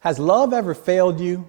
Has love ever failed you?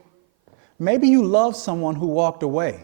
Maybe you loved someone who walked away.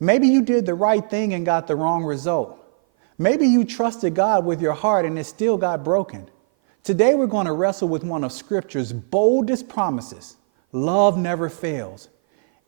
Maybe you did the right thing and got the wrong result. Maybe you trusted God with your heart and it still got broken. Today we're going to wrestle with one of Scripture's boldest promises. Love never fails.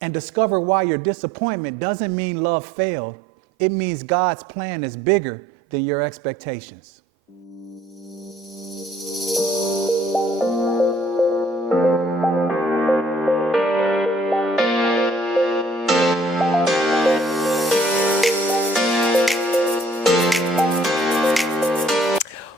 And discover why your disappointment doesn't mean love failed. It means God's plan is bigger than your expectations.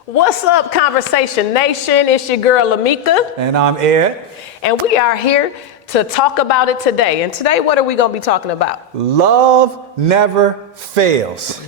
What's up, Conversation Nation? It's your girl, Lamika. And I'm Ed. And we are here to talk about it today. And today, what are we going to be talking about? Love never fails.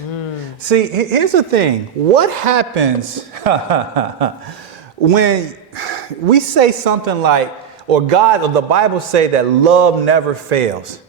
See, here's the thing. What happens when we say something like, or God or the Bible say that love never fails?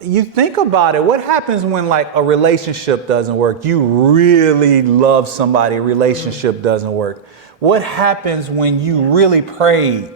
You think about it, what happens when like a relationship doesn't work? You really love somebody, a relationship doesn't work. What happens when you really prayed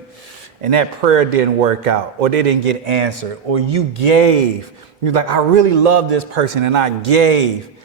and that prayer didn't work out, or they didn't get answered, or you gave? You're like, I really love this person and I gave,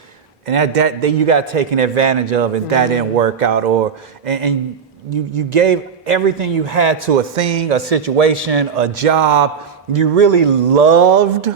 and that you got taken advantage of and that didn't work out, or and you gave everything you had to a thing, a situation, a job you really loved,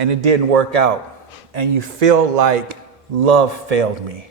and it didn't work out, and you feel like love failed me.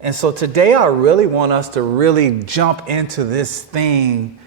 And so today I really want us to really jump into this thing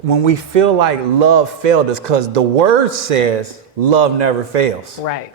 when we feel like love failed us, because the word says love never fails. Right.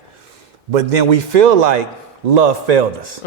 But then we feel like love failed us.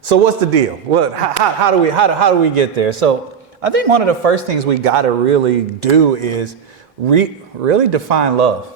So what's the deal? How do we get there? So I think one of the first things we got to really do is really define love.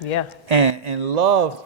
Yeah. And love.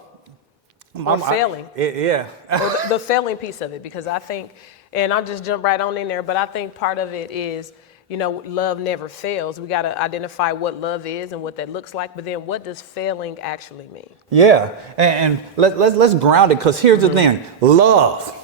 Or failing. Yeah. Or the failing piece of it, because I think, and I'll just jump right on in there, but I think part of it is, love never fails. We got to identify what love is and what that looks like, but then what does failing actually mean? Yeah. And let's ground it, because here's the thing. Love.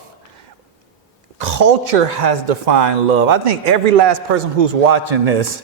Culture has defined love. I think every last person who's watching this,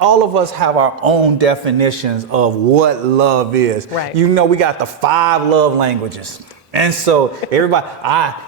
all of us have our own definitions of what love is. Right. We got the 5 love languages. And so everybody,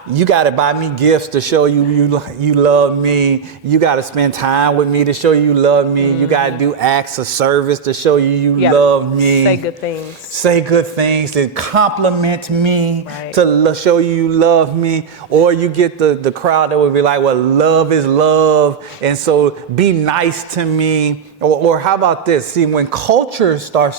you got to buy me gifts to show you love me. You got to spend time with me to show you love me. You got to do acts of service to show you love me. Say good things. Say good things to compliment me, right, to show you love me. Or you get the crowd that would be like, well, love is love. And so be nice to me. Or how about this? See, when culture starts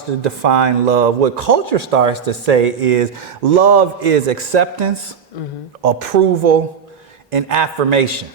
to define love, what culture starts to say is love is acceptance, approval, and affirmation.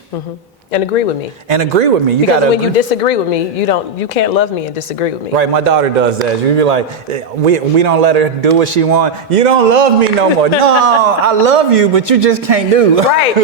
And agree with me. Because when you disagree with me, you can't love me and disagree with me. Right, my daughter does that. You be like, we don't let her do what she wants. You don't love me no more. No, I love you, but you just can't do. Right.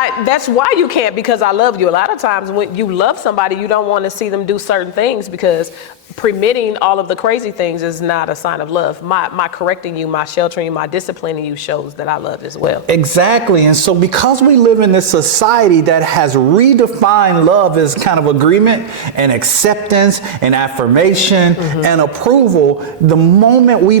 That's why you can't, because I love you. A lot of times when you love somebody, you don't want to see them do certain things, because permitting all of the crazy things is not a sign of love. My correcting you, my sheltering you, my disciplining you shows that I love as well. Exactly. And so because we live in this society that has redefined love as kind of agreement and acceptance and affirmation and approval, the moment we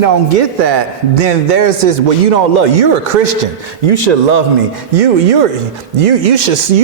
don't get that, then there's this, well, you don't love. You're a Christian. You should love me. You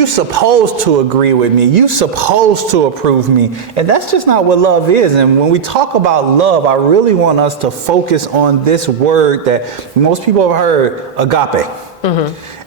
supposed to agree with me. You supposed to approve me. And that's just not what love is. And when we talk about love, I really want us to focus on this word that most people have heard, agape.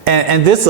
And this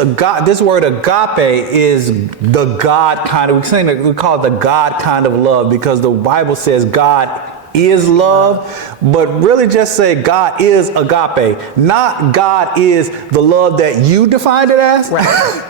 word agape is the God kind of, we call it the God kind of love, because the Bible says God is love, but really just say God is agape, not God is the love that you defined it as.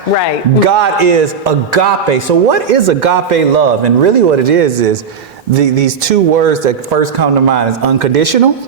Right. God is agape. So what is agape love? And really what it is these 2 words that first come to mind is unconditional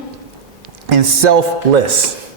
and selfless.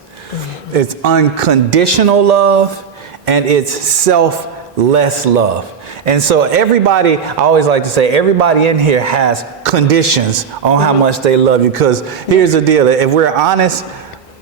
It's unconditional love and it's selfless love. And so everybody, I always like to say, everybody in here has conditions on how much they love you. Because here's the deal. If we're honest,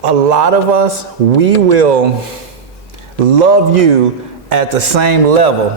a lot of us, we will love you at the same level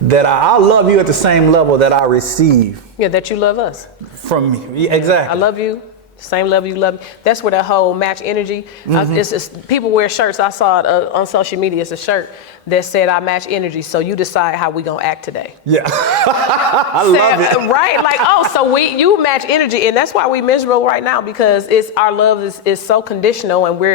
that I'll love you at the same level that I receive Yeah, that you love us. from me. Yeah, exactly. I love you. Same love you love me. That's where the whole match energy. It's people wear shirts. I saw it on social media. It's a shirt that said "I match energy." So you decide how we gonna act today. Yeah, I love it. Right? Like, oh, so you match energy, and that's why we miserable right now, because it's our love is so conditional, and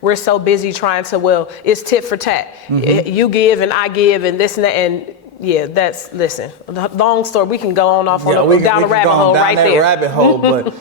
we're so busy trying to, well, it's tit for tat. You give and I give and this and that, and yeah, listen, long story. We can go on down a rabbit hole right there. Rabbit hole, but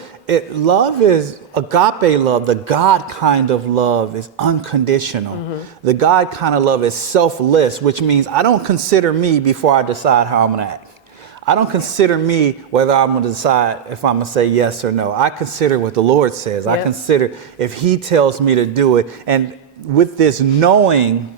love is agape love. The God kind of love is unconditional. The God kind of love is selfless, which means I don't consider me before I decide how I'm going to act. I don't consider me whether I'm going to decide if I'm going to say yes or no. I consider what the Lord says. Yep. I consider if he tells me to do it. And with this knowing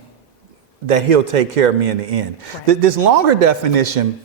that he'll take care of me in the end. Right. This longer definition,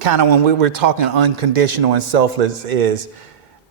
kind of when we're talking unconditional and selfless, is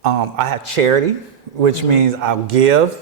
I have charity, which means I'll give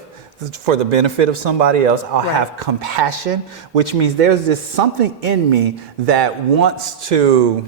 for the benefit of somebody else. I'll have compassion, which means there's this something in me that wants to,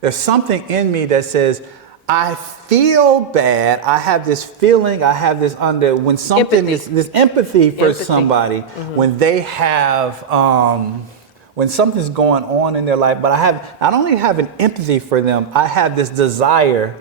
there's something in me that says, I feel bad. I have this feeling. I have this when something is this empathy for somebody when they have when something's going on in their life. But I have not only have an empathy for them. I have this desire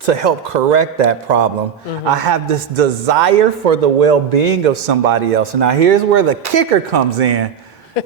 to help correct that problem. I have this desire for the well-being of somebody else. And now here's where the kicker comes in,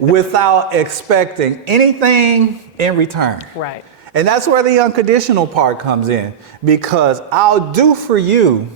without expecting anything in return. Right. And that's where the unconditional part comes in, because I'll do for you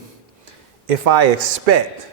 if I expect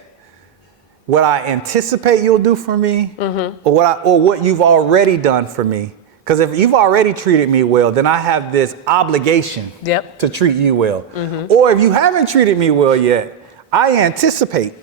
what I anticipate you'll do for me, or what you've already done for me. Because if you've already treated me well, then I have this obligation to treat you well. Or if you haven't treated me well yet, I anticipate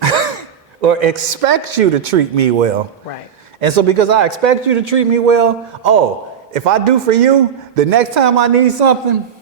or expect you to treat me well. Right. And so because I expect you to treat me well, if I do for you, the next time I need something,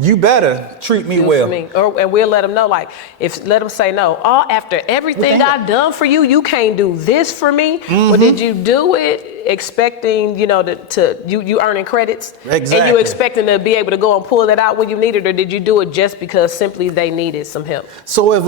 you better treat me well. And we'll let them know, like, let them say no. After everything I've done for you, you can't do this for me. Or did you do it expecting, you earning credits? Exactly. And you expecting to be able to go and pull that out when you need it, or did you do it just because simply they needed some help? So if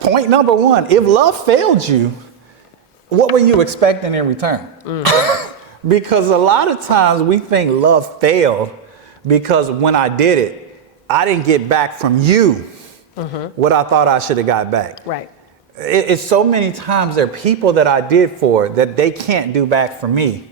point number one, if love failed you, what were you expecting in return? Because a lot of times we think love failed because when I did it, I didn't get back from you what I thought I should have got back. Right. It's so many times there are people that I did for that they can't do back for me.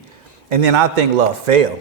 And then I think love failed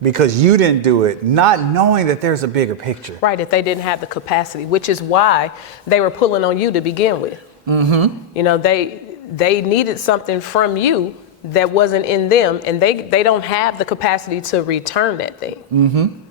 because you didn't do it, not knowing that there's a bigger picture. Right, that they didn't have the capacity, which is why they were pulling on you to begin with. They needed something from you that wasn't in them, and they don't have the capacity to return that thing.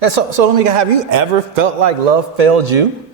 And so let me go, have you ever felt like love failed you?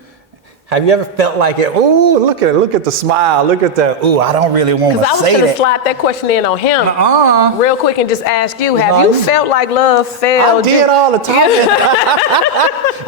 Have you ever felt like it? Ooh, look at the smile. Look at the, ooh, I don't really want to say that. Because I was going to slide that question in on him real quick and just ask you, have you felt like love failed you? I did all the time.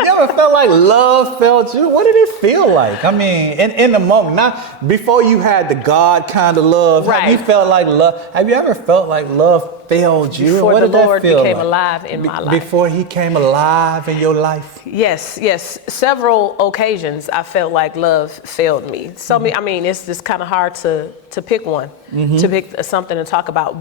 You ever felt like love failed you? What did it feel like? I mean, in the moment, not before you had the God kind of love. Right. Have you felt like love? Have you ever felt like love failed you? Before the Lord became alive in my life. Before he came alive in your life? Yes. Several occasions I felt like love failed me. So I mean, it's just kind of hard to pick one, to pick something to talk about.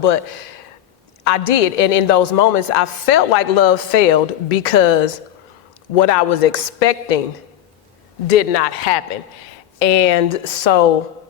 But I did. And in those moments, I felt like love failed because what I was expecting did not happen. And so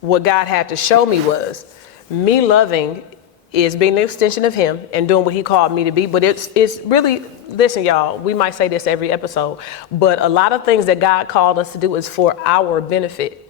what God had to show me was me loving is being an extension of him and doing what he called me to be. But it's really, listen, y'all, we might say this every episode, but a lot of things that God called us to do is for our benefit.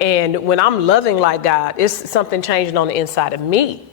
And when I'm loving like God, it's something changing on the inside of me.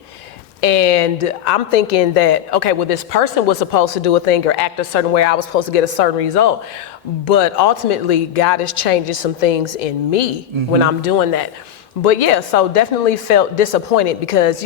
And I'm thinking that, okay, well, this person was supposed to do a thing or act a certain way. I was supposed to get a certain result. But ultimately, God is changing some things in me when I'm doing that. But yeah, so definitely felt disappointed because,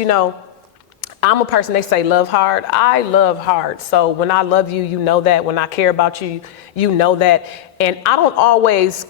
I'm a person, they say love hard. I love hard. So when I love you, you know that. When I care about you, you know that. And I don't always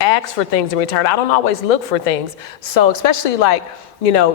ask for things in return. I don't always look for things. So especially like,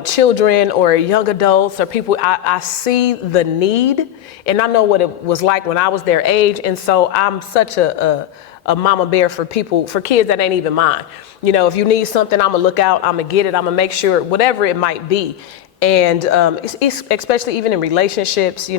children or young adults or people, I see the need, and I know what it was like when I was their age. And so I'm such a mama bear for kids that ain't even mine. If you need something, I'm gonna look out, I'm gonna get it, I'm gonna make sure, whatever it might be. And it's especially even in relationships,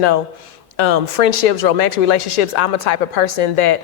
friendships, romantic relationships, I'm a type of person that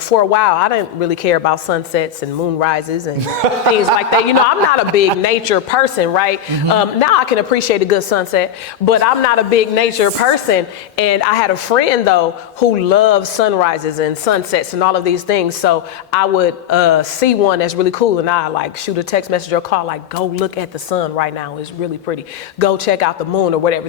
for a while, I didn't really care about sunsets and moon rises and things like that. I'm not a big nature person, right? Now I can appreciate a good sunset, but I'm not a big nature person. And I had a friend, though, who loved sunrises and sunsets and all of these things. So I would see one that's really cool, and I like shoot a text message or call, like, go look at the sun right now. It's really pretty. Go check out the moon or whatever.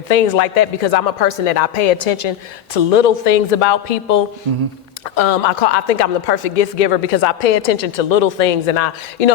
Things like that, because I'm a person that I pay attention to little things about people. I think I'm the perfect gift giver because I pay attention to little things and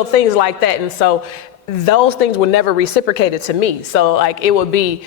things like that. And so those things were never reciprocated to me. So like it would be,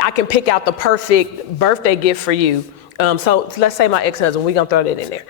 I can pick out the perfect birthday gift for you. So let's say my ex-husband, we're gonna throw that in there.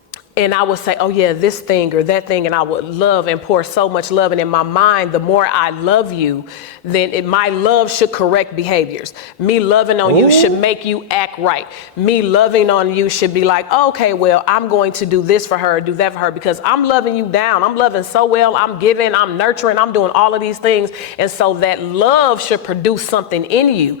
And I would say, oh yeah, this thing or that thing, and I would love and pour so much love. And in my mind, the more I love you, then my love should correct behaviors. Me loving on you should make you act right. Me loving on you should be like, okay, well, I'm going to do this for her, do that for her, because I'm loving you down. I'm loving so well. I'm giving, I'm nurturing, I'm doing all of these things. And so that love should produce something in you.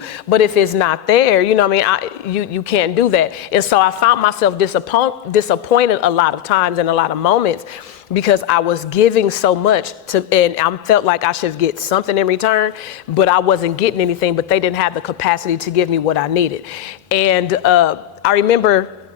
But if it's not there, you can't do that. And so I found myself disappointed a lot of times and a lot of moments because I was giving so much and I felt like I should get something in return, but I wasn't getting anything, but they didn't have the capacity to give me what I needed. And I remember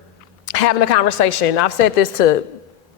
having a conversation. I've said this to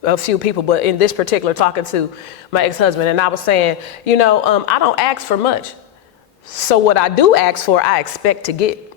a few people, but in this particular, talking to my ex-husband, and I was saying, I don't ask for much. So what I do ask for, I expect to get.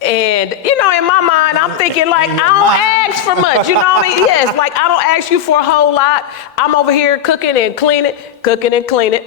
And, in my mind, I'm thinking like, I don't ask for much, you know what I mean? Yes, like I don't ask you for a whole lot. I'm over here cooking and cleaning.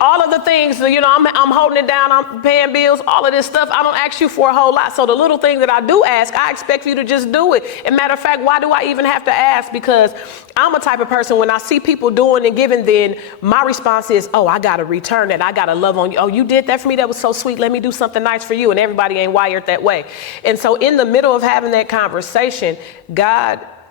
All of the things, I'm holding it down, I'm paying bills, all of this stuff. I don't ask you for a whole lot. So the little things that I do ask, I expect you to just do it. And matter of fact, why do I even have to ask? Because I'm a type of person, when I see people doing and giving, then my response is, oh, I got to return that. I got to love on you. Oh, you did that for me. That was so sweet. Let me do something nice for you. And everybody ain't wired that way. And so in the middle of having that conversation, God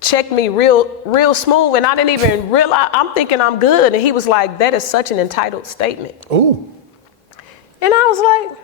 checked me real smooth, and I didn't even realize. I'm thinking I'm good, and he was like, that is such an entitled statement. Ooh. And I was like,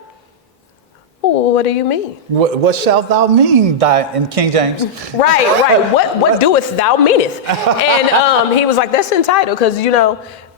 oh, what do you mean? What shalt thou mean, in King James? Right. What doest thou meaneth? And he was like, that's entitled, because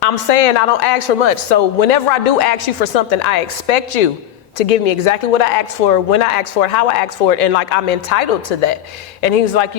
I'm saying I don't ask for much. So whenever I do ask you for something, I expect you to give me exactly what I asked for, when I asked for it, how I asked for it, and like I'm entitled to that. And he was like,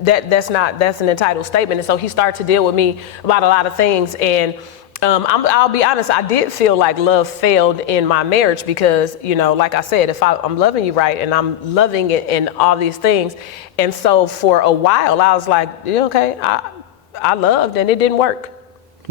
that's an entitled statement. And so he started to deal with me about a lot of things. And I'll be honest, I did feel like love failed in my marriage because, like I said, if I'm loving you right and I'm loving it and all these things. And so for a while I was like, yeah, okay, I loved and it didn't work.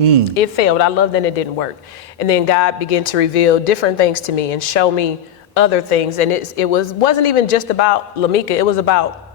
It failed. I loved and it didn't work. And then God began to reveal different things to me and show me other things. And it wasn't even just about Lamika. It was about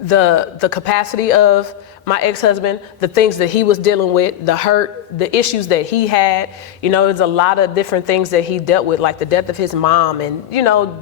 the capacity of my ex-husband, the things that he was dealing with, the hurt, the issues that he had. There's a lot of different things that he dealt with, like the death of his mom and,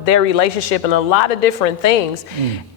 their relationship and a lot of different things.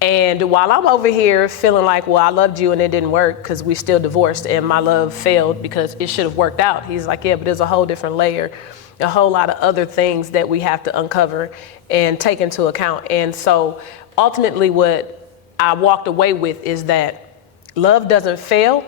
And while I'm over here feeling like, well, I loved you and it didn't work because we still divorced and my love failed because it should have worked out. He's like, yeah, but there's a whole different layer, a whole lot of other things that we have to uncover and take into account. And so ultimately what I walked away with is that love doesn't fail,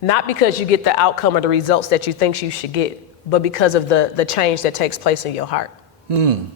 not because you get the outcome or the results that you think you should get, but because of the change that takes place in your heart. You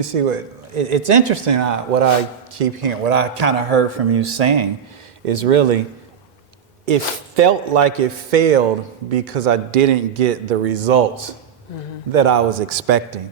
see, it's interesting. What I keep hearing, what I kind of heard from you saying is really, it felt like it failed because I didn't get the results that I was expecting.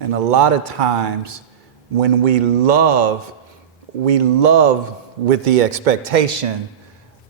And a lot of times when we love with the expectation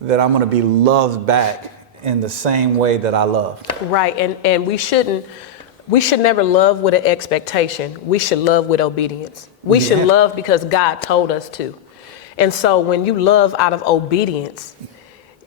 that I'm going to be loved back in the same way that I loved. Right. And we should never love with an expectation. We should love with obedience. We should love because God told us to. And so when you love out of obedience,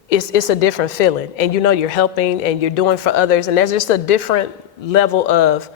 it's a different feeling. And you know you're helping and you're doing for others. And there's just a different level of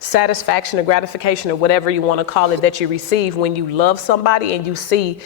satisfaction or gratification or whatever you want to call it that you receive when you love somebody and you see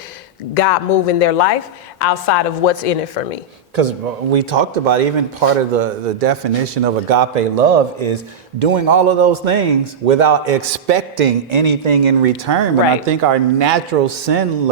God move in their life outside of what's in it for me. Because we talked about even part of the definition of agape love is doing all of those things without expecting anything in return. But Right. I think our natural sin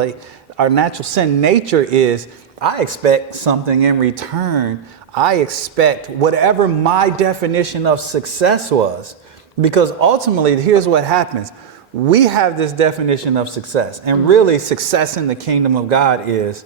nature is I expect something in return. I expect whatever my definition of success was. Because ultimately, here's what happens. We have this definition of success. And really, success in the kingdom of God is,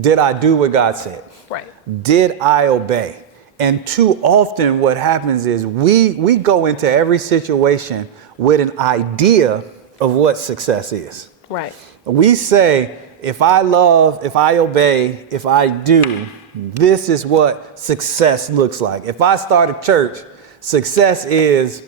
did I do what God said? Right. Did I obey? And too often what happens is we go into every situation with an idea of what success is. Right. We say, if I love, if I obey, if I do, this is what success looks like. If I start a church, success is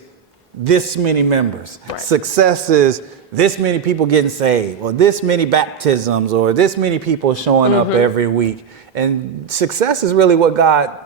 this many members. Right. Success is this many people getting saved, or this many baptisms, or this many people showing up every week. And success is really what God,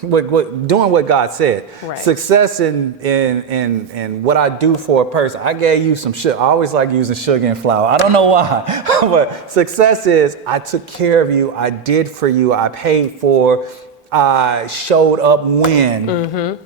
doing what God said. Right. Success in what I do for a person. I gave you some sugar. I always like using sugar and flour. I don't know why, but success is I took care of you. I did for you. I paid for. I showed up when.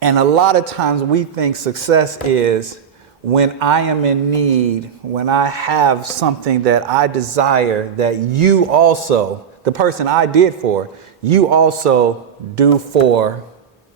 And a lot of times we think success is when I am in need, when I have something that I desire that you also, the person I did for, you also do for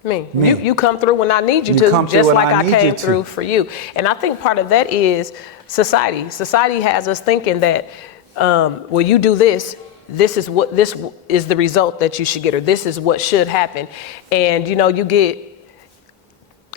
me. You come through when I need you to, just like I came through for you. And I think part of that is society. Society has us thinking that, well, you do this. This is the result that you should get, or this is what should happen. And, you know, you get,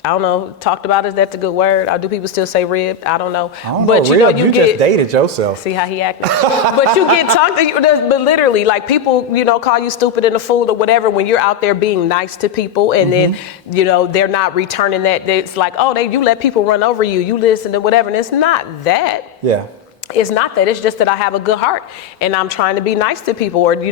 I don't know, talked about, is that the good word? Or do people still say ribbed? I don't know. But you know, you just dated yourself. See how he acting? But you get talked, but literally, like people, you know, call you stupid and a fool or whatever when you're out there being nice to people, and then, you know, they're not returning that. It's like, oh, you let people run over you, you listen to whatever, and it's not that. Yeah. It's not that. It's just that I have a good heart and I'm trying to be nice to people, or, you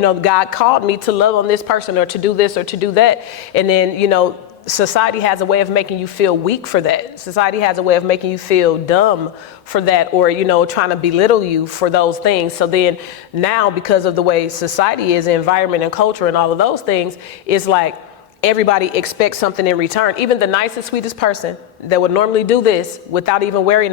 know, God called me to love on this person or to do this or to do that. And then, you know, society has a way of making you feel weak for that. Society has a way of making you feel dumb for that, or, you know, trying to belittle you for those things. So then now, because of the way society is, environment and culture and all of those things, it's like everybody expects something in return. Even the nicest, sweetest person that would normally do this without even worrying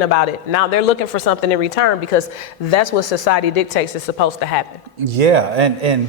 about it, now they're looking for something in return because that's what society dictates is supposed to happen. Yeah, and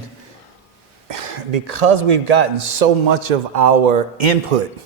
because we've gotten so much of our input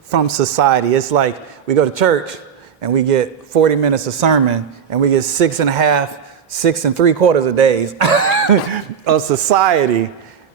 from society, it's like we go to church and we get 40 minutes of sermon and we get 6 3/4 of days of society.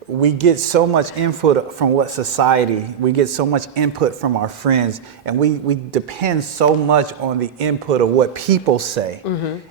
We get so much input from what society, we get so much input from our friends, and we depend so much on the input of what people say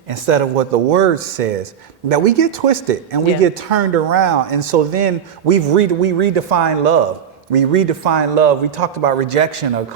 instead of what the word says, that we get twisted and we get turned around. And so then we redefine love. We redefine love. We talked about rejection an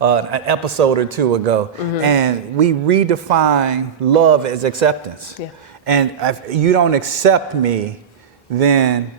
episode or two ago, and we redefine love as acceptance. Yeah. And if you don't accept me, then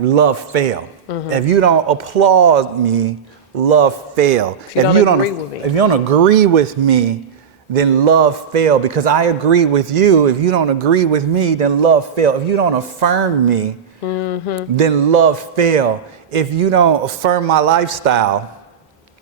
love fail. If you don't applaud me, love fail. If you don't agree with me, then love fail, because I agree with you. If you don't agree with me, then love fail. If you don't affirm me, then love fail. If you don't affirm my lifestyle,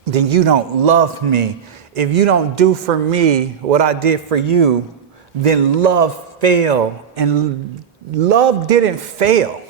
then you don't love me. If you don't do for me what I did for you, then love fail. And love didn't fail.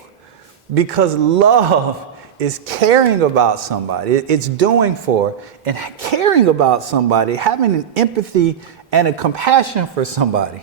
Because love is caring about somebody. It's doing for and caring about somebody, having an empathy and a compassion for somebody,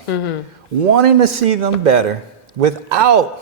wanting to see them better without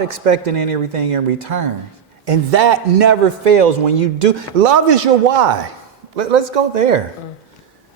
expecting anything in return. And that never fails when you do. Love is your why. Let's go there.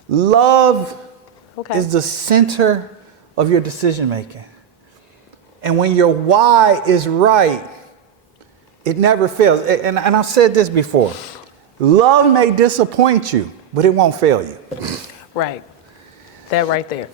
Love is the center of your decision making. And when your why is right, it never fails. And I've said this before. Love may disappoint you, but it won't fail you. Right. That right there.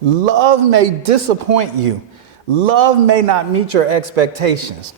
Love may disappoint you. Love may not meet your expectations,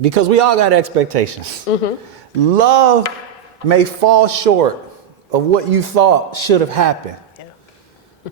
because we all got expectations. Love may fall short of what you thought should have happened. Yeah.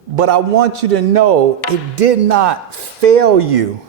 But I want you to know it did not fail you.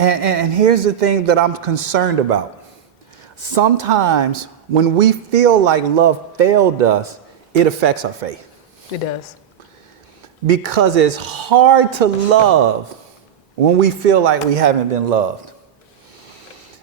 And here's the thing that I'm concerned about. Sometimes when we feel like love failed us, it affects our faith. It does. Because it's hard to love when we feel like we haven't been loved.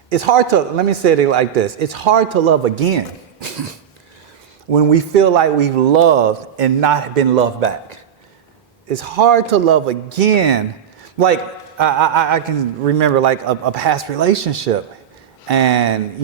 It's hard to, let me say it like this. It's hard to love again when we feel like we've loved and not been loved back. It's hard to love again. Like I can remember like a past relationship, and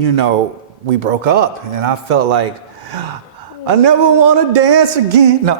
we broke up, and I felt like I never want to dance again. No.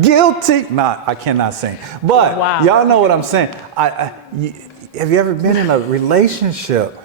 Guilty. Nah, I cannot sing. But wow. Y'all know what I'm saying. Have you ever been in a relationship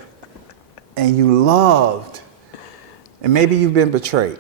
and you loved, and maybe you've been betrayed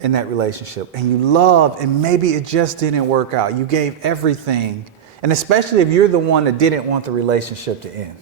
in that relationship, and you loved, and maybe it just didn't work out. You gave everything, and especially if you're the one that didn't want the relationship to end,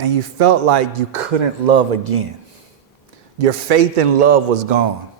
and you felt like you couldn't love again. Your faith in love was gone.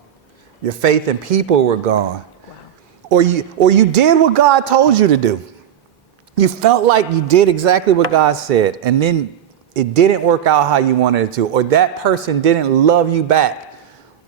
Your faith in people were gone. Wow. Or you did what God told you to do. You felt like you did exactly what God said, and then it didn't work out how you wanted it to, or that person didn't love you back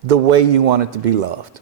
the way you wanted to be loved,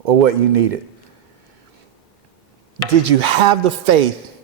or what you needed. Did you have the faith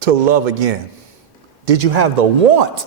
to love again? Did you have the want?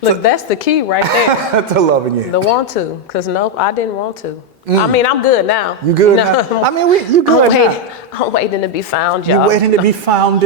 Look, that's the key right there. To love again. The want to, because nope, I didn't want to. I mean, I'm good now. You good now? I mean, you good now. I'm waiting to be found, y'all. You waiting to be found.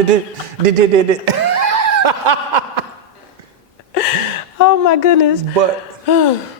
Oh my goodness. But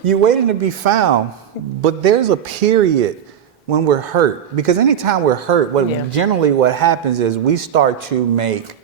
you waiting to be found. But there's a period when we're hurt, because anytime we're hurt, generally what happens is we start to make.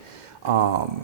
What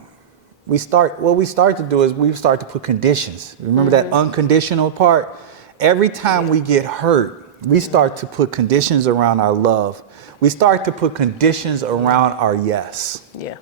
we start to do is we start to put conditions. Remember that unconditional part? Every time we get hurt, we start to put conditions around our love. We start to put conditions around our yes. Yeah.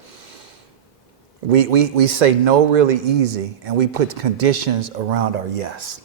We say no really easy, and we put conditions around our yes.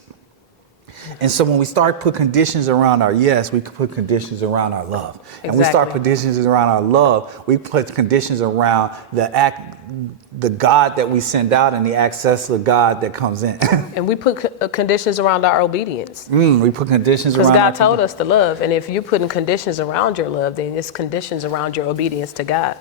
And so when we start put conditions around our yes, we put conditions around our love. Exactly. And we start conditions around our love, we put conditions around the God that we send out and the access to God that comes in. And we put conditions around our obedience. We put conditions around. Because God told us to love, and if you're putting conditions around your love, then it's conditions around your obedience to God.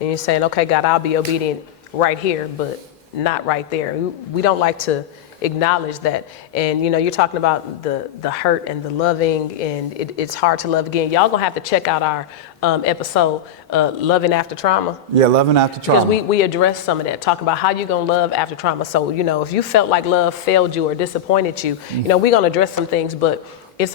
And you're saying, okay, God, I'll be obedient right here, but not right there. We don't like to acknowledge that. And you're talking about the hurt and the loving, and it's hard to love again. Y'all gonna have to check out our episode, Loving After Trauma. Yeah, Loving After Trauma. Because we address some of that, talking about how you're gonna love after trauma. So if you felt like love failed you or disappointed you, we're gonna address some things, but it's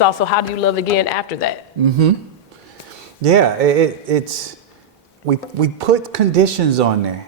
also how do you love again after that. Yeah, it's we put conditions on there,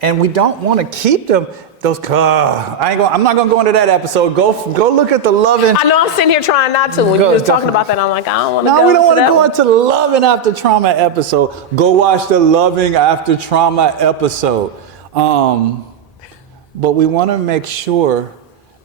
and we don't want to keep them. I'm not gonna go into that episode. Go look at the loving. I know I'm sitting here trying not to. When you were talking about that, I'm like, I don't want to go. No, we don't want to go into the Loving After Trauma episode. Go watch the Loving After Trauma episode. But we want to make sure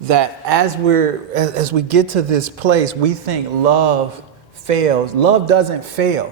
that as we get to this place, we think love fails. Love doesn't fail.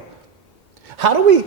How do we?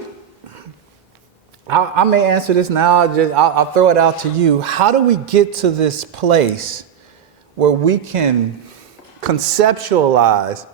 I may answer this now. I'll throw it out to you. How do we get to this place where we can conceptualize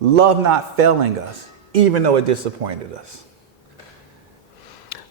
love not failing us, even though it disappointed us?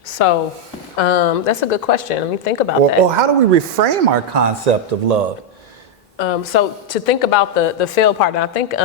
So that's a good question. Let me think about that. Or how do we reframe our concept of love? So to think about the fail part, and I think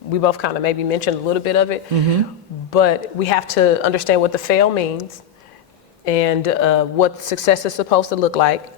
we both kind of maybe mentioned a little bit of it, but we have to understand what the fail means and what success is supposed to look like,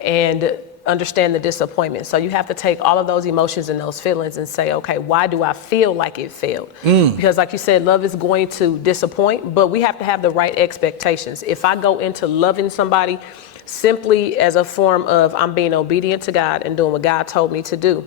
and understand the disappointment. So you have to take all of those emotions and those feelings and say, okay, why do I feel like it failed? Because like you said, love is going to disappoint, but we have to have the right expectations. If I go into loving somebody simply as a form of I'm being obedient to God and doing what God told me to do,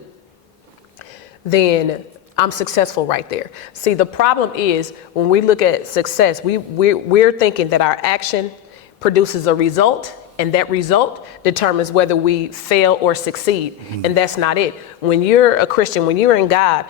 then I'm successful right there. See, the problem is when we look at success, we're thinking that our action produces a result, and that result determines whether we fail or succeed. And that's not it. When you're a Christian, when you're in God,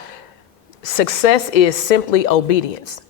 success is simply obedience.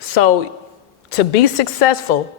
So to be successful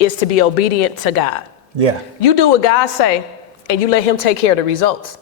is to be obedient to God. Yeah. You do what God say, and you let him take care of the results.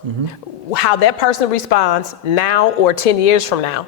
How that person responds now or 10 years from now,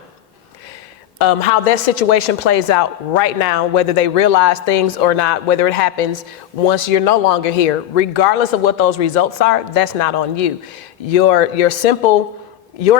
how that situation plays out right now, whether they realize things or not, whether it happens once you're no longer here, regardless of what those results are, that's not on you. You're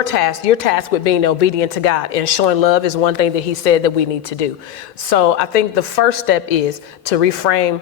tasked with being obedient to God, and showing love is one thing that he said that we need to do. So I think the first step is to reframe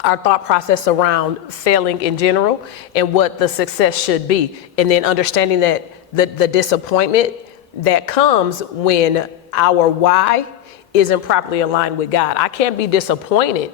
our thought process around failing in general and what the success should be. And then understanding that the disappointment that comes when our why isn't properly aligned with God. I can't be disappointed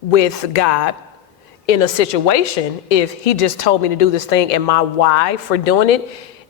with God in a situation if he just told me to do this thing and my why for doing it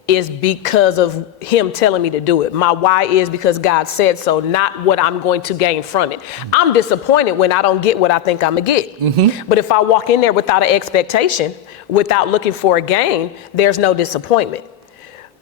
is because of him telling me to do it. My why is because God said so, not what I'm going to gain from it. I'm disappointed when I don't get what I think I'm gonna get. But if I walk in there without an expectation, without looking for a gain, there's no disappointment.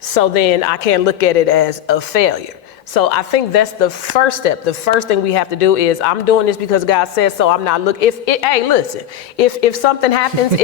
So then I can't look at it as a failure. So I think that's the first step. The first thing we have to do is I'm doing this because God says so. I'm not looking. Hey, listen, if something happens,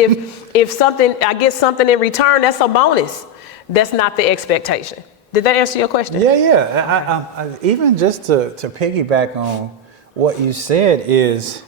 if something, I get something in return, that's a bonus. That's not the expectation. Did that answer your question? Yeah. I even just to piggyback on what you said is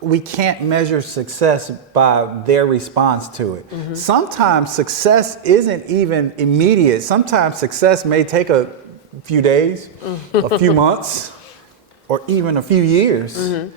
we can't measure success by their response to it. Sometimes success isn't even immediate. Sometimes success may take a few days, a few months, or even a few years.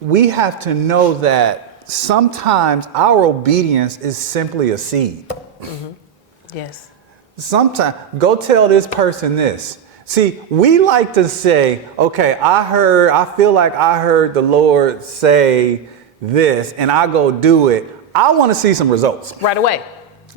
We have to know that sometimes our obedience is simply a seed. Yes. Sometimes, go tell this person this. See, we like to say, okay, I feel like I heard the Lord say this, and I go do it. I want to see some results. Right away.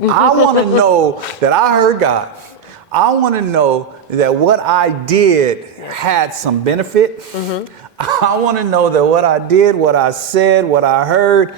I want to know that I heard God. I want to know that what I did had some benefit. I want to know that what I did, what I said, what I heard,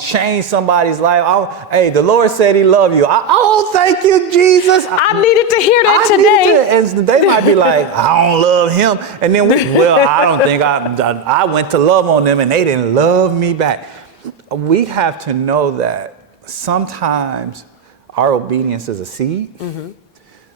change somebody's life. Hey, the Lord said he loved you. Oh, thank you, Jesus. I needed to hear that today. And they might be like, I don't love him. And then, I don't think I went to love on them and they didn't love me back. We have to know that sometimes our obedience is a seed.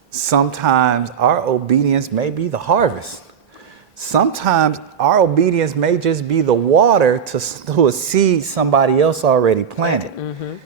Sometimes our obedience may be the harvest. Sometimes our obedience may just be the water to a seed somebody else already planted.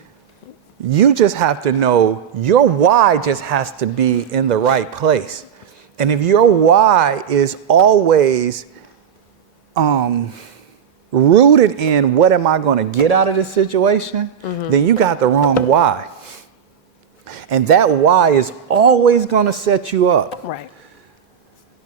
You just have to know your why just has to be in the right place. And if your why is always rooted in what am I going to get out of this situation, then you got the wrong why. And that why is always going to set you up. Right.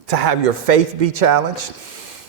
To have your faith be challenged.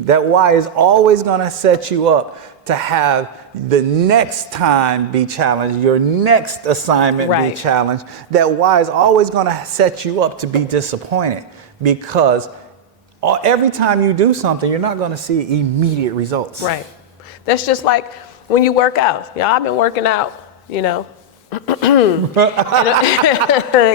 That why is always going to set you up to have the next time be challenged, your next assignment be challenged. That why is always going to set you up to be disappointed, because every time you do something, you're not going to see immediate results. Right. That's just like when you work out. I've been working out, I'll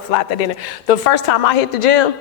slide that in there. The first time I hit the gym,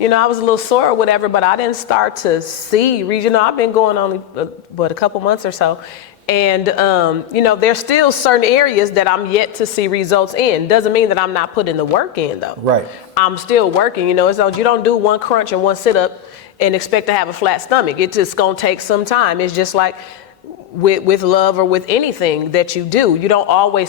I was a little sore or whatever, but I didn't start to see, I've been going only, a couple months or so. And, there's still certain areas that I'm yet to see results in. Doesn't mean that I'm not putting the work in, though. Right. I'm still working, so you don't do one crunch and one sit up and expect to have a flat stomach. It's just going to take some time. It's just like with love or with anything that you do. You don't always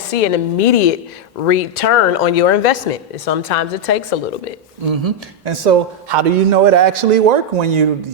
see an immediate return on your investment. Sometimes it takes a little bit. And so how do you know it actually worked when you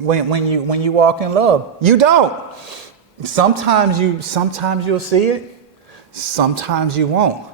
walk in love? You don't. Sometimes you'll see it. Sometimes you won't.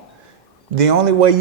The only way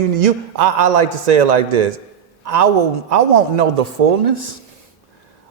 I like to say it like this. I won't know the fullness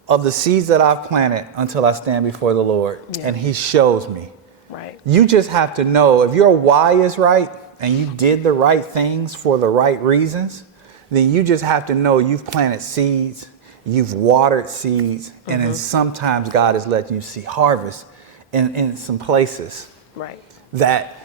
of the seeds that I've planted until I stand before the Lord and he shows me. Right. You just have to know if your why is right and you did the right things for the right reasons, then you just have to know you've planted seeds, you've watered seeds, and then sometimes God has let you see harvest in some places. Right. That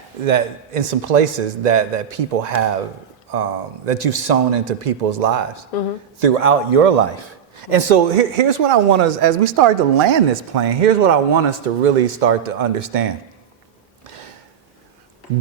in some places that people have, that you've sown into people's lives throughout your life. And so here's what I want us, as we start to land this plane, here's what I want us to really start to understand.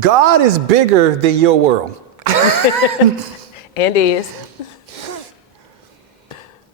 God is bigger than your world. And is.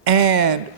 And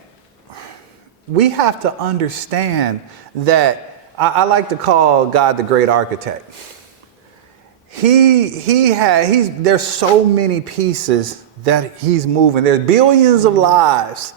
we have to understand that I like to call God the great architect. There's so many pieces that he's moving. There's billions of lives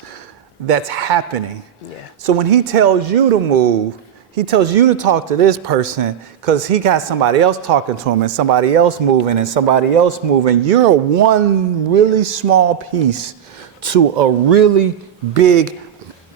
that's happening. Yeah. So when he tells you to move, he tells you to talk to this person because he got somebody else talking to him and somebody else moving and somebody else moving. You're one really small piece to a really big,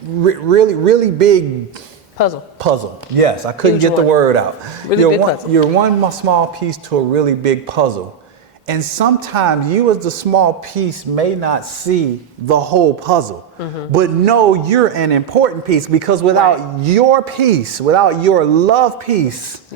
really big puzzle. Yes, I couldn't get the word out. You're one small piece to a really big puzzle. And sometimes you as the small piece may not see the whole puzzle, but know you're an important piece because without your piece, without your love piece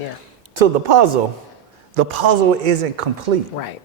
to the puzzle isn't complete. Right.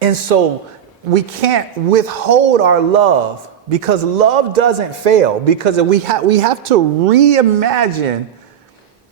And so we can't withhold our love because love doesn't fail, because we have to reimagine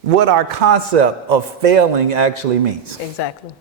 what our concept of failing actually means. Exactly.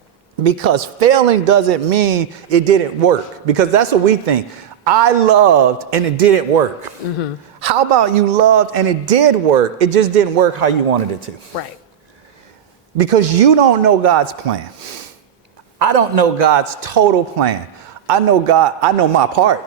Because failing doesn't mean it didn't work, because that's what we think. I loved and it didn't work. How about you loved and it did work, it just didn't work how you wanted it to? Right. Because you don't know God's plan. I don't know God's total plan. I know God, I know my part.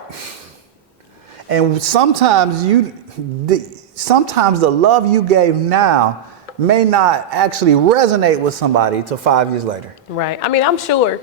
And sometimes the love you gave now may not actually resonate with somebody till 5 years later. Right. I mean, I'm sure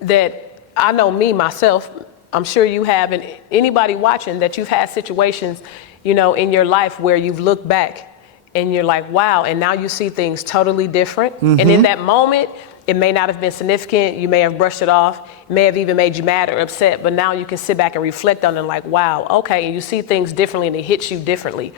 that I know me, myself, I'm sure you have, and anybody watching, that you've had situations, in your life where you've looked back and you're like, wow, and now you see things totally different. And in that moment, it may not have been significant. You may have brushed it off. It may have even made you mad or upset, but now you can sit back and reflect on it like, wow, okay, and you see things differently and it hits you differently.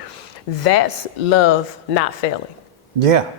That's love not failing. Yeah.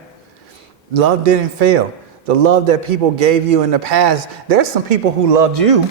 Love didn't fail. The love that people gave you in the past, there's some people who loved you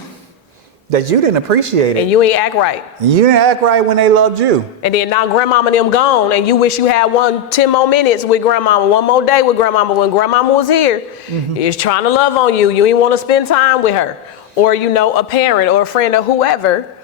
that you didn't appreciate it. And you ain't act right. And you didn't act right when they loved you. And then now grandmama and them gone, and you wish you had 10 more minutes with grandmama, one more day with grandmama when grandmama was here. Is trying to love on you. You ain't want to spend time with her. Or, a parent or a friend or whoever.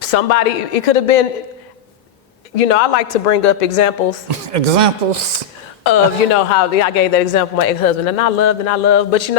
Somebody, it could have been, I like to bring up examples. Of, how I gave that example, my ex-husband, and I loved, but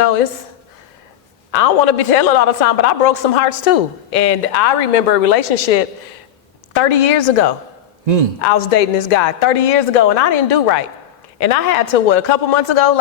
I don't want to be telling all the time, but I broke some hearts too. And I remember a relationship 30 years ago. I was dating this guy 30 years ago, and I didn't do right. And I had to, a couple months ago,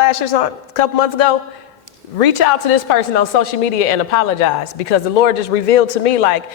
reach out to this person on social media and apologize, because the Lord just revealed to me, like,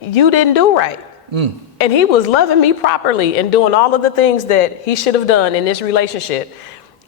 you didn't do right. And he was loving me properly and doing all of the things that he should have done in this relationship.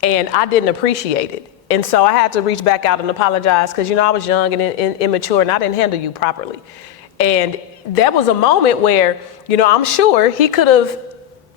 And I didn't appreciate it. And so I had to reach back out and apologize because, I was young and immature and I didn't handle you properly. And that was a moment where, I'm sure he could have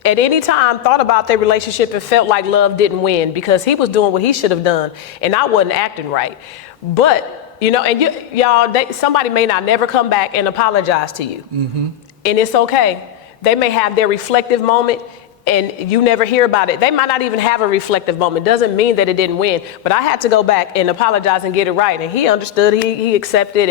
at any time thought about their relationship and felt like love didn't win because he was doing what he should have done and I wasn't acting right. But, and somebody may not never come back and apologize to you. And it's okay. They may have their reflective moment and you never hear about it. They might not even have a reflective moment. Doesn't mean that it didn't win. But I had to go back and apologize and get it right. And he understood, he accepted,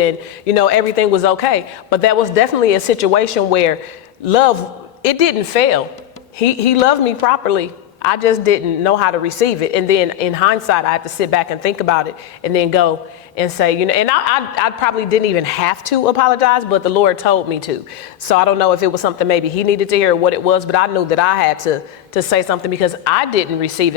and everything was okay. But that was definitely a situation where love, it didn't fail. He loved me properly. I just didn't know how to receive it. And then in hindsight, I had to sit back and think about it and then go and say, and I probably didn't even have to apologize, but the Lord told me to. So I don't know if it was something maybe he needed to hear or what it was, but I knew that I had to say something because I didn't receive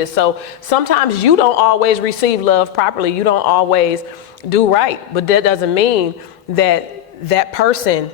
it. So sometimes you don't always receive love properly. You don't always do right, but that doesn't mean that person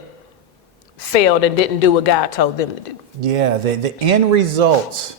failed and didn't do what God told them to do. Yeah, the end results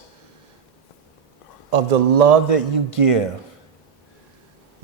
of the love that you give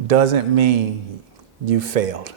doesn't mean you failed.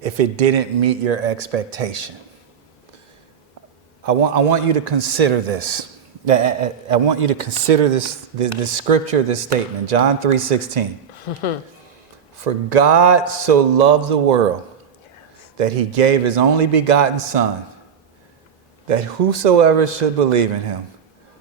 If it didn't meet your expectation. I want you to consider this. I want you to consider this scripture, this statement, John 3:16. For God so loved the world that he gave his only begotten Son, that whosoever should believe in him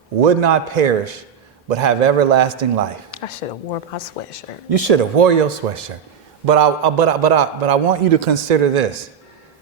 would not perish, but have everlasting life. I should have wore my sweatshirt. You should have wore your sweatshirt. But I want you to consider this,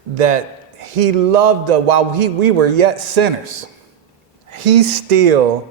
that he loved us while we were yet sinners. He still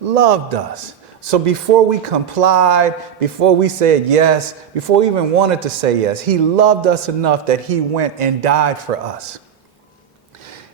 loved us. So before we complied, before we said yes, before we even wanted to say yes, he loved us enough that he went and died for us.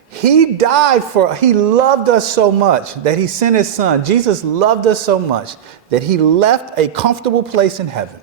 He loved us so much that he sent his son. Jesus loved us so much that he left a comfortable place in heaven.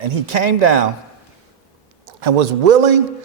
And he came down and was willing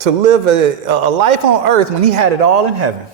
to live a life on earth when he had it all in heaven.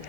Yeah.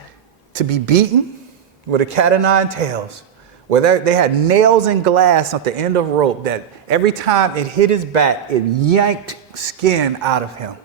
To be beaten with a cat o' nine tails, where they had nails and glass at the end of rope that every time it hit his back, it yanked skin out of him.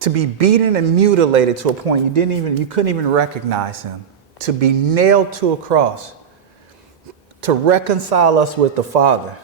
To be beaten and mutilated to a point you couldn't even recognize him. To be nailed to a cross. To reconcile us with the Father.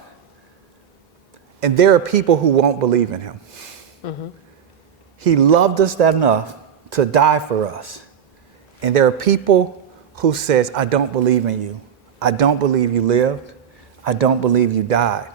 And there are people who won't believe in him. He loved us that enough to die for us. And there are people who says, I don't believe in you. I don't believe you lived. I don't believe you died.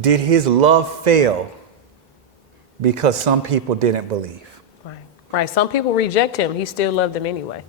Did his love fail because some people didn't believe? Right. Some people reject him. He still loved them anyway.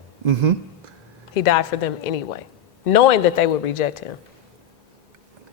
He died for them anyway, knowing that they would reject him.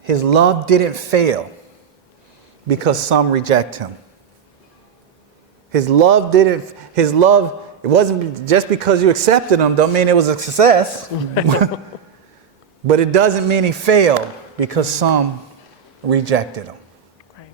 His love didn't fail because some reject him. It wasn't just because you accepted him, don't mean it was a success. But it doesn't mean he failed because some rejected him. Right.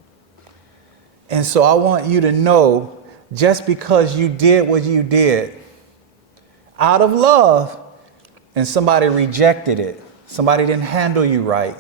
And so I want you to know, just because you did what you did out of love and somebody rejected it, somebody didn't handle you right.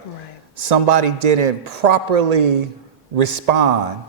Somebody didn't properly respond,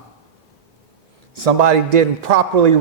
somebody didn't properly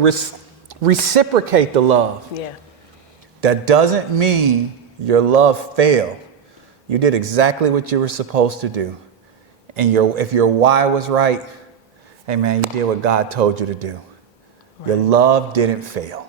reciprocate the love. That doesn't mean your love failed. You did exactly what you were supposed to do. And if your why was right, hey man, you did what God told you to do. Your love didn't fail.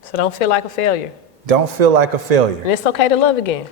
So don't feel like a failure. Don't feel like a failure. And it's okay to love again.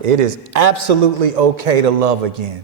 It is absolutely okay to love again.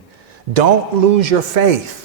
Don't lose your faith.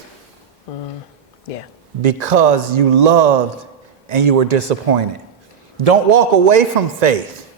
Because you loved and you were disappointed. Don't walk away from faith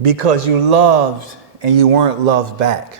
because you loved and you weren't loved back.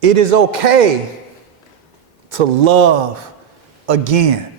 It is okay to love again.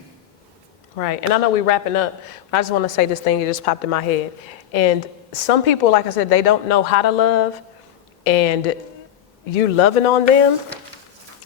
Right. And I know we're wrapping up. But I just want to say this thing that just popped in my head. And some people, like I said, they don't know how to love. And you loving on them,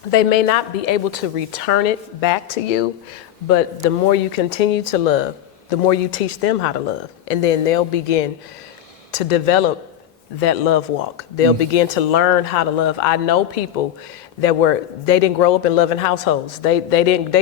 they may not be able to return it back to you. But the more you continue to love, the more you teach them how to love. And then they'll begin to develop that love walk. They'll begin to learn how to love. I know people that they didn't grow up in loving households. They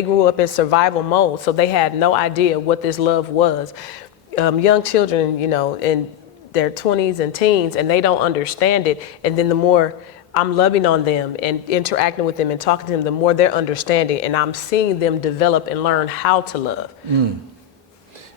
grew up in survival mode. So they had no idea what this love was. Young children, in their 20s and teens, and they don't understand it. And then the more I'm loving on them and interacting with them and talking to them, the more they're understanding, and I'm seeing them develop and learn how to love.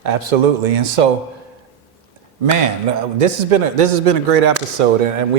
Absolutely. And so, man, this has been a great episode, and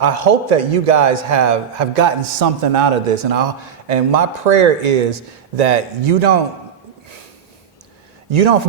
I hope that you guys have gotten something out of this. And my prayer is that you don't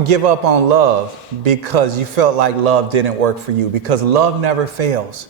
give up on love because you felt like love didn't work for you, because love never fails.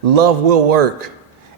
Love will work.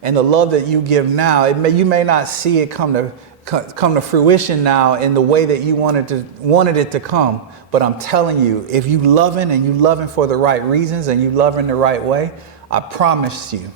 And the love that you give now, you may not see it come to fruition now in the way that you wanted it to come. But I'm telling you, if you loving and you loving for the right reasons and you loving the right way, I promise you,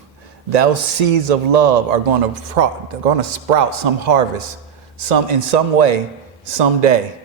those seeds of love are going to sprout some harvest, in some way, someday,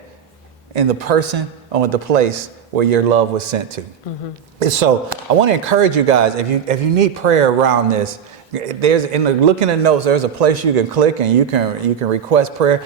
in the person or the place where your love was sent to. And so I want to encourage you guys, if you need prayer around this, look in the notes. There's a place you can click and you can request prayer.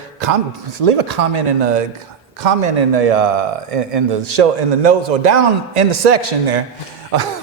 Leave a comment in the show, in the notes, or down in the section there.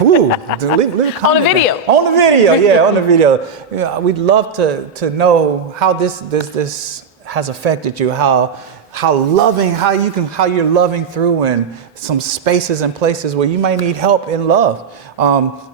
Leave a comment on the video. There. On the video, yeah, on the video. Yeah, we'd love to know how this has affected you. How you're loving through in some spaces and places where you might need help in love.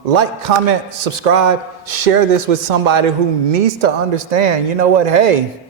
Like, comment, subscribe, share this with somebody who needs to understand, you know what, hey,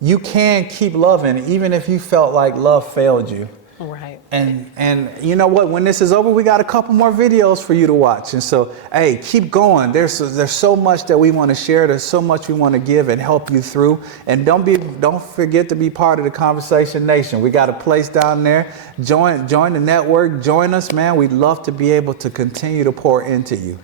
you can keep loving even if you felt like love failed you. Right. And you know what, when this is over, we got a couple more videos for you to watch. And so, hey, keep going. There's so much that we want to share. There's so much we want to give and help you through. And don't forget to be part of the Conversation Nation. We got a place down there. Join the network. Join us, man. We'd love to be able to continue to pour into you.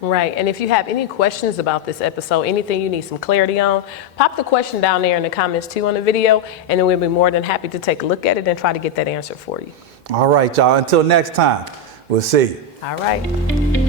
Right. And if you have any questions about this episode, anything you need some clarity on, pop the question down there in the comments too on the video, and then we'll be more than happy to take a look at it and try to get that answer for you. All right, y'all. Until next time, we'll see you. All right.